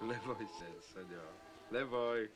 Neboj se, Saďo, neboj.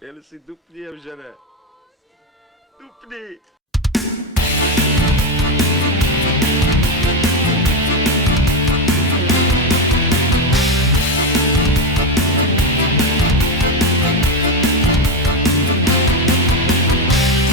Jen si dupni, Evžene. Dupni.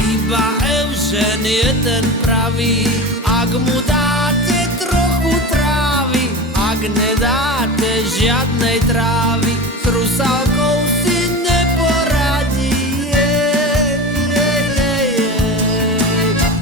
Iba Evžen je ten pravý, ak mu dáte trochu trávy, ak nedáte žiadnej trávy, s Rusálkou si neporadí.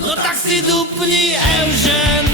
No tak si dupni, Evžen,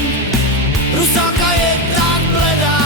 Rusálka je tak bledá.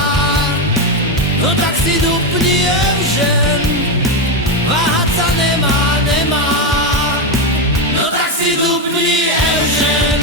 No tak si dupni, Evžen, váhať sa nemá. No tak si dupni, Evžen,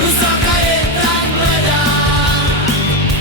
Rusálka je tak bledá.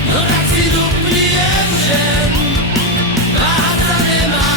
No tak si dupni, Evžen, váhať sa nemá.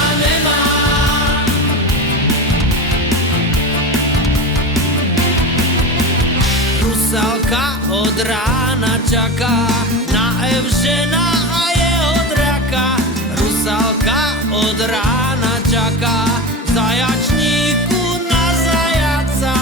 Rusálka od rána čaká na Evžena a jeho draka. Rusálka od rána čaká v zajačníku na zajaca.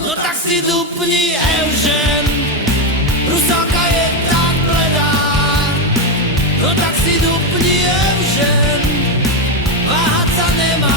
No tak si dupni, Evžen, Rusálka je tak bledá. No tak si dupni, Evžen, váhať sa nemá.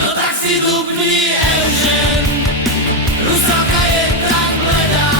No tak si dupni, Evžen, Rusálka je tak bledá.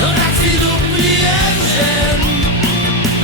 No tak si dupni, Evžen,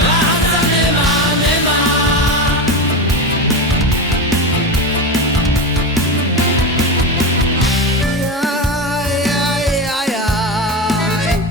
váhať sa nemá.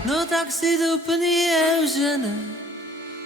No tak si dupni, Evžene,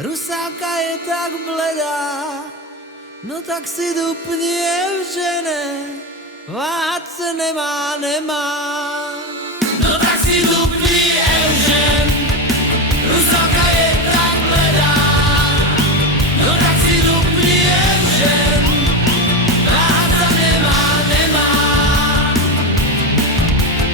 Rusálka je tak bledá. No tak si dupni, Evžene, váhať sa nemá.